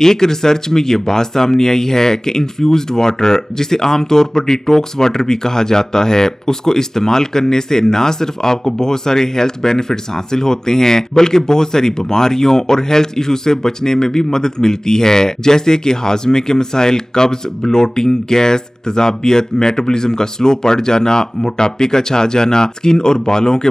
एक रिसर्च में ये बात सामने आई है कि इन्फ्यूज्ड वाटर, जिसे आमतौर पर डिटॉक्स वाटर भी कहा जाता है, उसको इस्तेमाल करने से ना सिर्फ आपको बहुत सारे हेल्थ बेनिफिट्स हासिल होते हैं बल्कि बहुत सारी बीमारियों और हेल्थ इशू से बचने में भी मदद मिलती है, जैसे कि हाजमे के मसाइल, कब्ज, ब्लोटिंग, गैस, तजाबियत, मेटाबॉलिज्म का स्लो पड़ जाना, मोटापे का छा जाना, स्किन और बालों के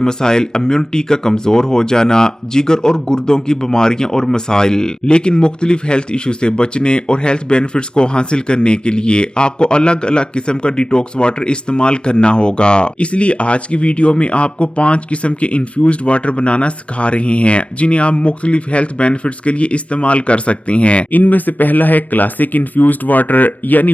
मसाइल, इम्यूनिटी का कमजोर हो जाना, जिगर और गुर्दों की बीमारियां और मसाइल। लेकिन मुख्तलिफ हेल्थ इशू से बचने और हेल्थ बेनिफिट्स को हासिल करने के लिए आपको अलग अलग किस्म का डिटॉक्स वाटर इस्तेमाल करना होगा। इसलिए आज की वीडियो में आपको 5 किस्म के इन्फ्यूज्ड वाटर बनाना सिखा रहे हैं जिन्हें आप मुख्तलिफ हेल्थ बेनिफिट्स के लिए इस्तेमाल कर सकते हैं। इनमें से पहला है क्लासिक इन्फ्यूज्ड वाटर, यानी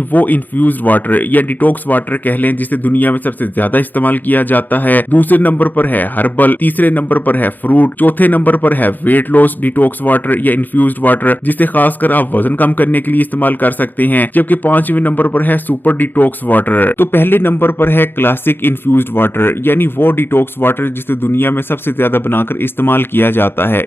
वो इन्फ्यूज्ड वाटर या डिटॉक्स वाटर कह लें जिसे दुनिया में सबसे ज्यादा इस्तेमाल किया जाता है। दूसरे नंबर पर है हर्बल, तीसरे नंबर पर है फ्रूट, चौथे नंबर पर है वेट लॉस डिटॉक्स वाटर या इन्फ्यूज्ड वाटर, जिसे खासकर आप वजन कम करने के लिए इस्तेमाल कर सकते हैं। जबकि 5वें नंबर पर है सुपर डिटॉक्स वाटर। तो पहले नंबर पर है क्लासिक इन्फ्यूज्ड वाटर, यानी वो डिटॉक्स वाटर जिसे दुनिया में सबसे ज्यादा बनाकर इस्तेमाल किया जाता है।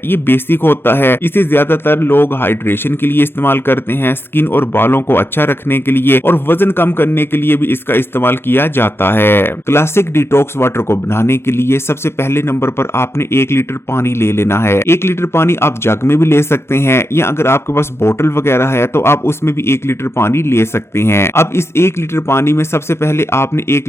ये बेसिक होता है, इसे ज्यादातर लोग हाइड्रेशन के लिए इस्तेमाल करते हैं, स्किन और बालों को अच्छा रखने के लिए और वजन कम करने के लिए भी इसका इस्तेमाल किया जाता है। क्लासिक डिटॉक्स वाटर को बनाने के लिए सबसे पहले नंबर पर आपने 1 लीटर पानी ले लेना है। 1 लीटर पानी आप जग में भी ले सकते हैं या अगर आपके पास बोतल वगैरह है तो आप उसमें भी 1 लीटर पानी ले सकते हैं। अब इस 1 लीटर पानी में सबसे पहले आपने 1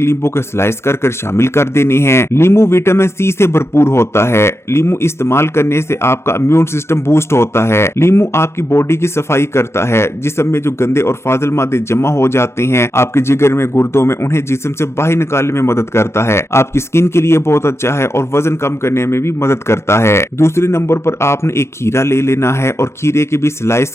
नींबू का स्लाइस कर शामिल कर देने हैं। नींबू विटामिन सी से भरपूर होता है। नींबू इस्तेमाल करने से आपका इम्यून सिस्टम बूस्ट होता है। नींबू आपकी बॉडी की सफाई करता है, जिस्म में जो गंदे और फाजिल मादे जमा हो जाते हैं आपके जिगर में, गुर्दों में, उन्हें जिस्म से बाहर निकालने में मदद करता है। आपकी स्किन के लिए बहुत अच्छा है और वजन कम करने में भी मदद करता है। दूसरे नंबर पर आपने एक खीरा ले लेना है और खीरे के भी स्लाइस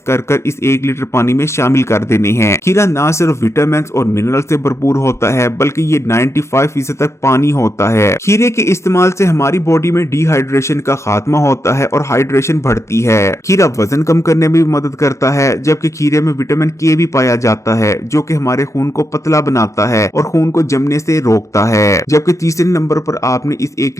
कर इस 1 लीटर पानी में शामिल कर देने हैं। खीरा ना सिर्फ विटामिन और मिनरल से भरपूर होता है बल्कि ये 95% तक पानी होता है। खीरे के इस्तेमाल से हमारी बॉडी में डिहाइड्रेशन का खात्मा होता है और हाइड्रेशन बढ़ती है। खीरा वजन कम करने में भी मदद करता है, जबकि खीरे में विटामिन के भी पाया जाता है जो कि हमारे खून को पतला बनाता है और खून को जमने से रोकता है। जबकि तीसरे नंबर पर आपने इस 1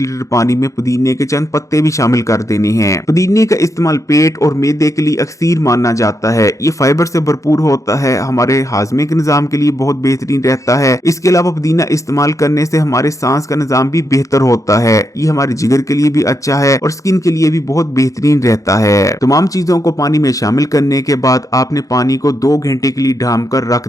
लीटर पानी में पुदीने के चंद पत्ते भी शामिल कर देने हैं। पुदीने का इस्तेमाल पेट और मैदे के लिए अक्सर माना जाता है। ये फाइबर से भरपूर होता है, हमारे हाजमे के निजाम के लिए बहुत बेहतरीन रहता है। इसके अलावा पुदीना इस्तेमाल करने से हमारे सांस का निजाम भी बेहतर होता है। ये हमारे जिगर के लिए भी अच्छा है और स्किन के लिए भी बहुत बेहतरीन रहता है। तमाम चीजों को पानी में शामिल करने के बाद आपने पानी को 2 घंटे के लिए ढाम कर रख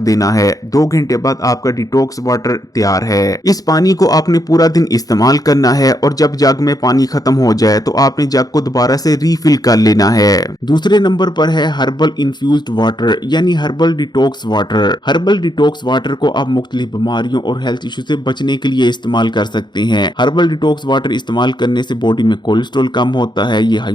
देना है। 2 घंटे बाद आपका डिटॉक्स वाटर तैयार है। इस पानी को आपने पूरा दिन इस्तेमाल करना है और जब जग में पानी खत्म हो जाए तो आपने जग को दोबारा से रीफिल कर लेना है। दूसरे नंबर पर है हर्बल इन्फ्यूज्ड वाटर, यानी herbal detox water. Herbal detox water को आप मुख्तलिफ बीमारियों और हेल्थ इशू से बचने के लिए इस्तेमाल कर सकते हैं। हर्बल डिटॉक्स वाटर इस्तेमाल करने से बॉडी में कोलेस्ट्रॉल कम होता है। ये हाई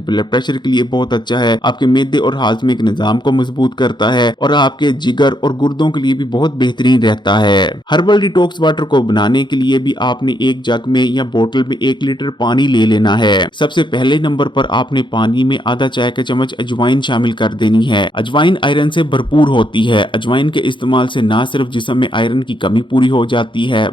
ब्लड प्रेशर के लिए बहुत अच्छा है, आपके मैदे और हाजमे के निजाम को मजबूत करता है और आपके जिगर और गुर्दों के लिए भी बहुत बेहतरीन रहता है। हर्बल डिटॉक्स वाटर को बनाने के लिए भी आपने एक जग में या बोतल में 1 लीटर पानी ले लेना है। सबसे पहले नंबर पर आपने पानी में आधा चाय का चम्मच अजवाइन शामिल कर देनी है। अजवाइन आयरन से भरपूर होती है। अजवाइन के इस्तेमाल से ना सिर्फ जिस्म में आयरन की कमी पूरी हो जाती है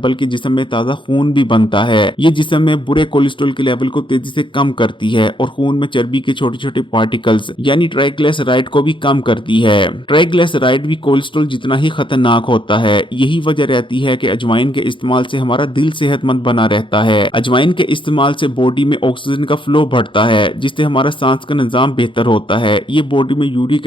बल्कि जिस्म में ताजा खून भी बनता है। ये जिस्म में बुरे कोलेस्ट्रॉल के लेवल को तेजी से कम करती है और खून में चर्बी के छोटे छोटे पार्टिकल्स यानी ट्राइग्लिसराइड को भी कम करती है। ट्राइग्लिसराइड भी कोलेस्ट्रॉल जितना ही खतरनाक होता है। यही वजह रहती है कि अजवाइन के इस्तेमाल से हमारा दिल सेहतमंद बना रहता है। अजवाइन के इस्तेमाल से बॉडी में ऑक्सीजन का फ्लो बढ़ता है जिससे हमारा सांस का निजाम बेहतर होता है। ये बॉडी में यूरिक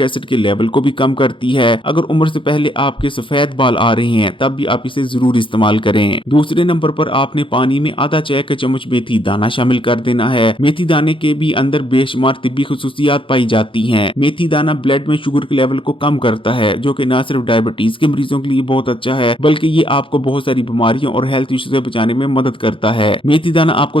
एसिड के लेवल को भी कम करती है। अगर उम्र से पहले आपके सफेद बाल आ रहे हैं तब भी आप इसे जरूर इस्तेमाल करें। दूसरे नंबर पर आपने पानी में आधा चाय का चम्मच मेथी दाना शामिल कर देना है। मेथी दाने के भी अंदर बेशुमार तिब्बी खुसूसियात पाई जाती हैं। मेथी दाना ब्लड में शुगर के लेवल को कम करता है जो कि न सिर्फ डायबिटीज के मरीजों के लिए बहुत अच्छा है बल्कि ये आपको बहुत सारी बीमारियों और हेल्थ इश्यू से बचाने में मदद करता है। मेथी दाना आपको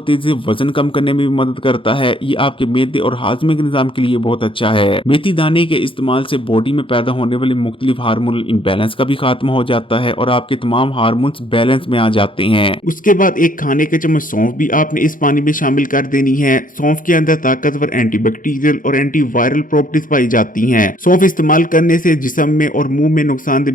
तेजी से वजन कम करने में भी मदद करता है। ये आपके मैदे और हाजमे के निजाम के लिए बहुत अच्छा है। मेथी दाने के इस्तेमाल से बॉडी में पैदा होने वाले मुख्तलिफ हार्मोनल इम्बैलेंस का भी खात्मा हो जाता है और आपके तमाम हार्मोन्स बैलेंस में आ जाते हैं। उसके बाद एक खाने के चम्मच सौंफ भी आपने इस पानी में शामिल कर देनी है। सौंफ के अंदर ताकतवर एंटीबैक्टीरियल और एंटीवायरल प्रॉपर्टीज पाई जाती हैं। सौंफ इस्तेमाल करने से जिस्म में और मुंह में नुकसानदेह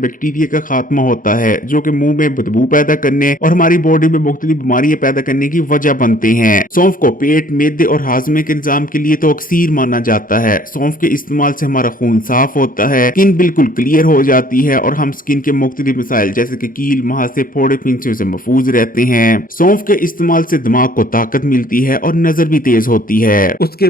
बैक्टीरिया का खात्मा होता है जो कि मुंह में बदबू पैदा करने और हमारी बॉडी में मुख्तलिफ बीमारियां पैदा करने की वजह बनते हैं। सौंफ को पेट, मैदे और हाजमे के निजाम के लिए तो अक्सर माना जाता है। सौंफ के इस्तेमाल से हमारा खून खून साफ होता है, स्किन बिल्कुल क्लियर हो जाती है और हम स्किन के मुख्तलिफ मसाइल जैसे कि कील, महासे, फोड़े, फिंसियों से महफूज रहते हैं। सौंफ के इस्तेमाल से दिमाग को ताकत मिलती है और नजर भी तेज होती है। उसके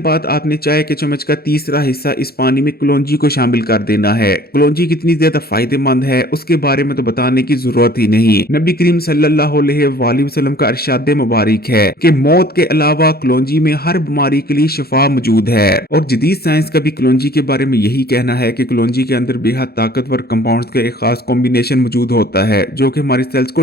बाद आपने चाय के चम्मच का तीसरा हिस्सा इस पानी में कलौंजी को शामिल कर देना है। कलौंजी कितनी ज्यादा फायदेमंद है उसके बारे में तो बताने की जरूरत ही नहीं। नबी करीम सल्लल्लाहु अलैहि वसल्लम का इरशाद मुबारक है कि मौत के अलावा कलौंजी में हर बीमारी के लिए शिफा मौजूद है। और जदीद साइंस का भी कलौंजी के बारे में यही कहना है कि कलौंजी के अंदर बेहद ताकतवर कंपाउंड्स का एक खास कॉम्बिनेशन मौजूद होता है जो कि हमारे सेल्स को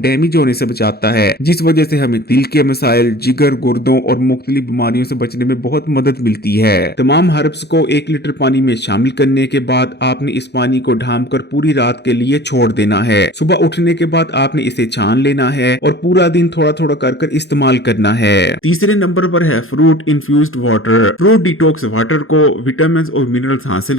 डैमेज होने से बचाता है, जिस वजह से हमें दिल के मसाइल, जिगर, गुर्दों और मुख्तलिफ बीमारियों से बचने में बहुत मदद मिलती है। तमाम हर्ब्स को 1 लीटर पानी में शामिल करने के बाद आपने इस पानी को ढांपकर पूरी रात के लिए छोड़ देना है। सुबह उठने के बाद आपने इसे छान लेना है और पूरा दिन थोड़ा थोड़ा कर इस्तेमाल करना है। तीसरे नंबर पर है fruit infused water. Fruit detox water को विटामिन और मिनरल्स हासिल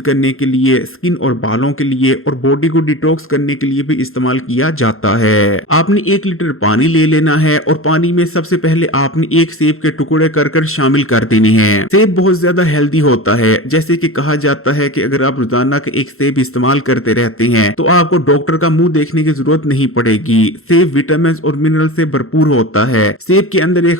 करने के लिए, स्किन और बालों के लिए और बॉडी को डिटॉक्स करने के लिए भी इस्तेमाल किया जाता है। आपने 1 लीटर पानी ले लेना है और पानी में सबसे पहले आपने एक सेब के टुकड़े कर शामिल कर देने हैं। सेब बहुत ज्यादा हेल्दी होता है, जैसे कि कहा जाता है कि अगर आप रोजाना के एक सेब इस्तेमाल करते रहते हैं तो आपको डॉक्टर का मुंह देखने की जरूरत नहीं पड़ेगी। सेब विटामिन और मिनरल से भरपूर होता है। सेब के अंदर एक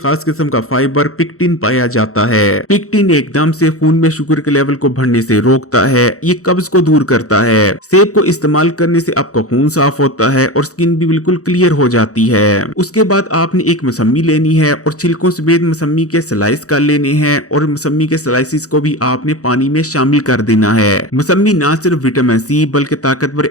खास किस्म का फाइबर पिक्टिन पाया जाता है। पिक्टिन एकदम से खून में शुगर के लेवल को बढ़ने से रोकता है, ये कब्ज को दूर करता है। सेब को इस्तेमाल करने से आपका खून साफ होता है और स्किन भी बिल्कुल क्लियर हो जाती है। उसके बाद आपने एक मौसमी लेनी है और छिलकों समेत मौसमी के स्लाइस कर लेने हैं और मौसमी के स्लाइसिस को भी आपने पानी में शामिल कर देना है। मौसमी ना सिर्फ विटामिन सी बल्कि ताकतवर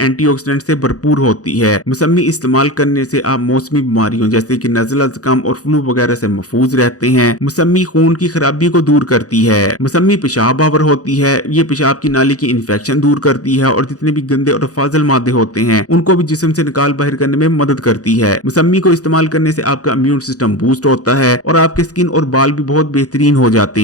एंटीऑक्सीडेंट से भरपूर होती है। मौसमी इस्तेमाल करने से आप मौसमी बीमारियों जैसे कि नज़ला, जुकाम और फ्लू वगैरह से महफूज रहते हैं। मौसमी खून की खराबी को दूर करती है। मौसमी पेशाब आवर होती है, ये पेशाब की नाली की इन्फेक्शन दूर करती है और जितने भी गंदे और फाजल मादे होते हैं उनको भी जिस्म से निकाल बाहर करने में मदद करती है। मौसमी को इस्तेमाल करने से आपका इम्यून सिस्टम बूस्ट होता है और आपके स्किन और बाल भी बहुत बेहतरीन हो जाते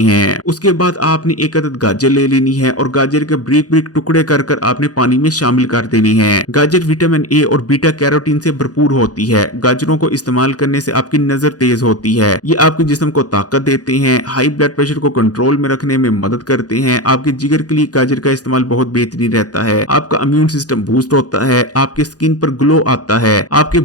हैं। उसके बाद आपने एक अदद गाजर ले लेनी है और गाजर के ब्रीक ब्रीक टुकड़े कर आपने पानी में शामिल कर देने हैं। गाजर विटामिन ए और बीटा कैरोटीन से भरपूर होती है। गाजरों को इस्तेमाल करने से आपकी नजर तेज होती है, ये आपके जिस्म को ताकत देते हैं, हाई ब्लड प्रेशर को कंट्रोल में रखने में मदद करते हैं। आपके जिगर के लिए गाजर का इस्तेमाल बहुत बेहतरीन रहता है। आपका इम्यून सिस्टम बूस्ट होता है, आपके स्किन पर ग्लो आता है, आपके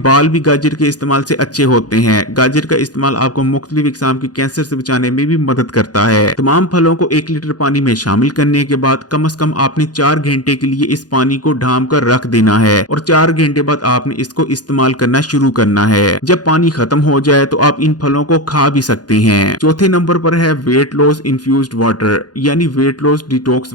बाल भी गाजर के इस्तेमाल से अच्छे होते हैं। गाजर का इस्तेमाल आपको मुख्तलिफ किस्म के कैंसर से बचाने में भी मदद करता है। तमाम फलों को 1 लीटर पानी में शामिल करने के बाद कम से कम आपने 4 घंटे के लिए इस पानी को ढांप कर रख देना है और 4 घंटे बाद आपने इसको इस्तेमाल करना शुरू करना है। जब पानी खत्म हो जाए तो आप इन फलों को खा भी सकते हैं। चौथे नंबर पर है वेट लॉस इन्फ्यूज्ड वाटर यानी weight loss detox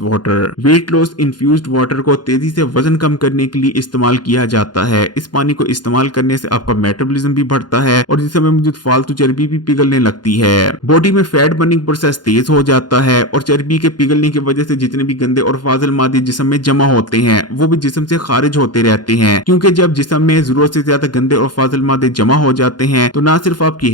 water. Weight loss infused water को तेजी से वजन कम करने के लिए इस्तेमाल किया जाता है। इस पानी को इस्तेमाल करने से आपका मेटाबॉलिज्म भी बढ़ता है और जिसमें मौजूद फालतू चर्बी भी पिघलने लगती है। बॉडी में फैट बर्निंग प्रोसेस तेज हो जाता है और चर्बी के पिघलने की वजह से जितने भी गंदे और फाजल मादे जिस्म में जमा होते हैं वो भी जिस्म से खारिज होते रहते हैं, क्योंकि जब जिस्म में जरूरत से ज्यादा गंदे और फाजल मादे जमा हो जाते हैं तो ना सिर्फ आपकी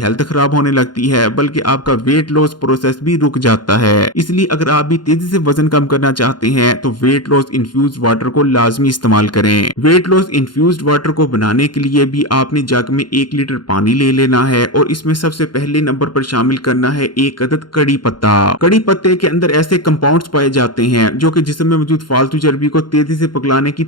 हेल्थ खराब होने लगती है बल्कि आपका वेट लॉस प्रोसेस भी रुक जाता है। इसलिए अगर आप भी तेजी से वजन कम करना चाहते हैं तो वेट लॉस इन्फ्यूज्ड वाटर को लाजमी इस्तेमाल करें। वेट लॉस इन्फ्यूज्ड वाटर को बनाने के लिए भी आपने जग में 1 लीटर पानी ले लेना है और इसमें सबसे पहले नंबर पर शामिल करना है 1 अदद कड़ी पत्ता। कड़ी पत्ते के अंदर ऐसे कंपाउंड्स पाए जाते हैं जो कि जिस्म में मौजूद फालतू चर्बी को तेजी से पिघलाने की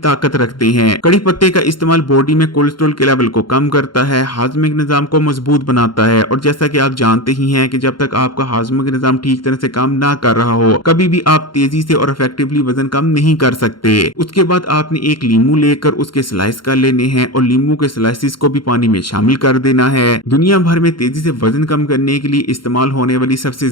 ताकत रखते हैं। कड़ी पत्ते का इस्तेमाल बॉडी में कोलेस्ट्रॉल के लेवल को कम करता है, हाजमे के निजाम को मजबूत बनाता है और जैसा कि आप जानते ही हैं कि जब तक आपका हाजमे का निजाम ठीक तरह से काम ना कर रहा हो कभी भी आप तेजी से और इफेक्टिवली वजन कम नहीं कर सकते। उसके बाद आपने एक लीमू लेकर उसके स्लाइस कर लेने हैं और लीमू के स्लाइसिस को भी पानी में शामिल कर देना है। दुनिया भर में तेजी से वजन कम करने के लिए इस्तेमाल होने वाली सबसे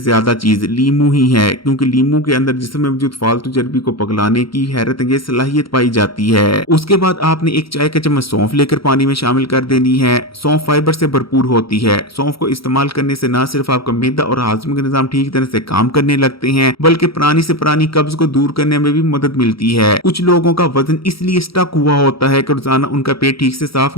ज्यादा चीज लीमू ही है, क्योंकि लीमू के अंदर जिस्म में मौजूद फालतू चर्बी को पिघलाने की हैरत अंगेज सलाहियत पाई जाती है। उसके बाद आपने एक चाय का चम्मच सौंफ लेकर पानी में शामिल कर देनी है। सौंफ फाइबर से भरपूर होती है। सौंफ को इस्तेमाल करने से न सिर्फ आपका मैदा और हाजमे का निजाम ठीक तरह से काम करने लगते हैं बल्कि पुरानी से पुरानी कब्ज को दूर करने में भी मदद मिलती है। कुछ लोगों का वजन इसलिए स्टक हुआ होता है कि रोजाना उनका पेट ठीक से साफ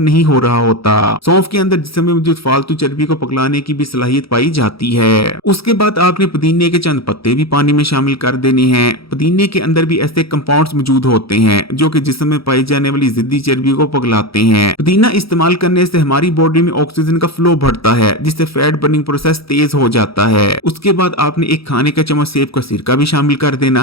नहीं हो रहा होता। सौंफ के अंदर जिस्म में मौजूद फालतू चर्बी को पिघलाने की भी सलाहियत पाई जाती है। उसके बाद आपने पुदीने के चंद पत्ते भी पानी में शामिल कर देने हैं। पुदीने के अंदर भी ऐसे कंपाउंड्स मौजूद होते हैं जो कि जिस्म में पाई जाने वाली जिद्दी चर्बी को पिघलाते हैं। पुदीना इस्तेमाल करने से हमारी बॉडी में ऑक्सीजन का फ्लो बढ़ता है जिससे फैट बर्निंग प्रोसेस तेज हो जाता है। उसके बाद आपने एक खाने का चम्मच सेब का सिरका भी शामिल कर देना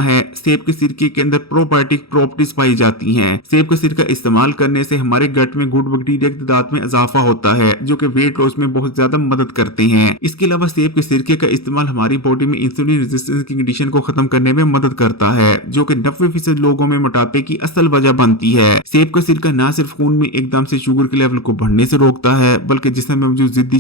है। सेब के सिरके सिरके के अंदर प्रोबायोटिक प्रॉपर्टीज पाई जाती हैं। सेब का सिरका इस्तेमाल करने से हमारे गट में गुड बैक्टीरिया की तादाद में इजाफा होता है, जो कि वेट लॉस में बहुत ज्यादा मदद करते हैं। इसके अलावा सेब के सिरके का इस्तेमाल हमारी बॉडी में इंसुलिन रेजिस्टेंस की कंडीशन को खत्म करने में मदद करता है, जो कि 90% लोगों में मोटापे की असल वजह बनती है। सेब का सिरका न सिर्फ खून में एकदम से शुगर के लेवल को बढ़ने से रोकता है, बल्कि जिस्म में मौजूद जिद्दी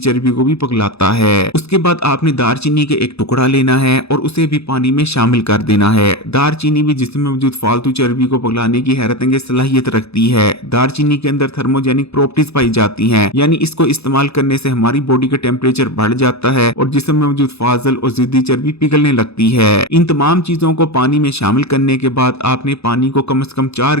चर्बी को भी पिघलाता है। उसके बाद आपने दारचीनी के एक टुकड़ा लेना है और उसे भी पानी में शामिल कर देना है। दारचीनी भी जिस्म में मौजूद फालतू चर्बी को पिघलाने की हैरतअंगेज सलाहियत रखती है। दारचीनी के अंदर थर्मोजेनिक प्रॉपर्टीज पाई जाती हैं, यानी इसको इस्तेमाल करने से हमारी बॉडी का टेम्परेचर बढ़ जाता है और जिस्म में मौजूद फाजल और जिद्दी चर्बी पिघलने लगती है। इन तमाम चीजों को पानी में शामिल करने के बाद आपने पानी को कम से कम 4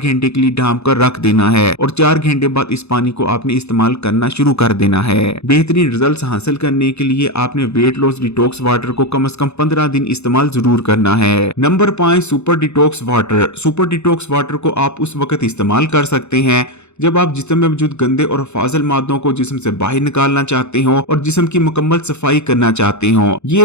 घंटे के लिए ढांप कर रख देना है और 4 घंटे बाद इस पानी को आपने इस्तेमाल करना शुरू कर देना है। बेहतरीन रिजल्ट्स हासिल करने के लिए आपने वेट लॉस डिटॉक्स वाटर को कम से कम 15 दिन इस्तेमाल जरूर करना है। Number 5, super detox water. Super detox water को आप उस वक्त इस्तेमाल कर सकते हैं जब आप जिस्म में मौजूद गंदे और फाजिल मादों को जिस्म से बाहर निकालना चाहते हो और जिस्म की मुकम्मल सफाई करना चाहते हो। ये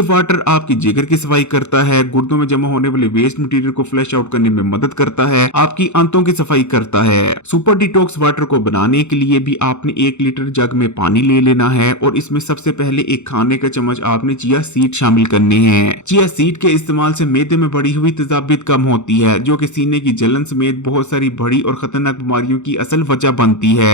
वाटर आपकी जिगर की सफाई करता है, गुर्दों में जमा होने वाले वेस्ट मटेरियल को फ्लश आउट करने में मदद करता है, आपकी आंतों की सफाई करता है। सुपर डिटॉक्स वाटर को बनाने के लिए भी आपने 1 लीटर जग में पानी ले लेना है और इसमें सबसे पहले 1 खाने का चम्मच आपने चिया सीड शामिल करने हैं। चिया सीड के इस्तेमाल से मैदे में बढ़ी हुई तेजाबियत कम होती है, जो कि सीने की जलन समेत बहुत सारी बड़ी और खतरनाक बीमारियों की असल वजह बनती है।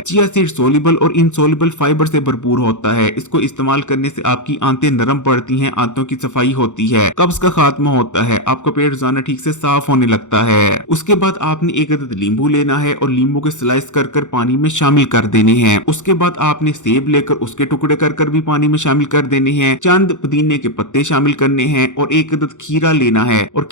चिया सीड सोल्यूबल और इनसोल्यूबल फाइबर से भरपूर होता है। इसको इस्तेमाल करने से आपकी आंतें नरम पड़ती हैं, आंतों की सफाई होती है, कब्ज का खात्मा होता है, आपका पेट रोजाना ठीक से साफ होने लगता है। उसके बाद आपने 1 अदद नींबू लेना है और नींबू के स्लाइस कर कर पानी में शामिल कर देने हैं। उसके बाद आपने सेब लेकर उसके टुकड़े कर कर भी पानी में शामिल कर देने हैं। चंद पुदीने के पत्ते शामिल करने हैं और 1 अदद खीरा लेना है और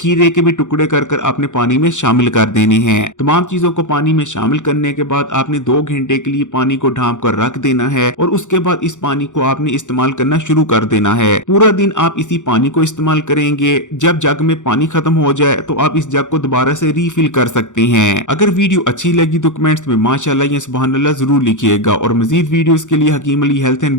खीरे के भी टुकड़े कर कर आपने पानी में शामिल कर देने हैं। तमाम चीजों को पानी में शामिल करने के बाद आपने 2 घंटे के लिए पानी को ढांप कर रख देना है और उसके बाद इस पानी को आपने इस्तेमाल करना शुरू कर देना है। पूरा दिन आप इसी पानी को इस्तेमाल करेंगे। जब जग में पानी खत्म हो जाए तो आप इस जग को दोबारा से रीफिल कर सकते हैं। अगर वीडियो अच्छी लगी तो कमेंट्स में माशाल्लाह या सुभान अल्लाह जरूर लिखिएगा और मजीद वीडियोस के लिए Hakeem Ali health and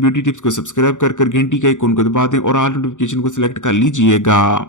beauty tips को सब्सक्राइब कर घंटी का आइकन को दबा दें और ऑल नोटिफिकेशन को सिलेक्ट कर लीजिएगा।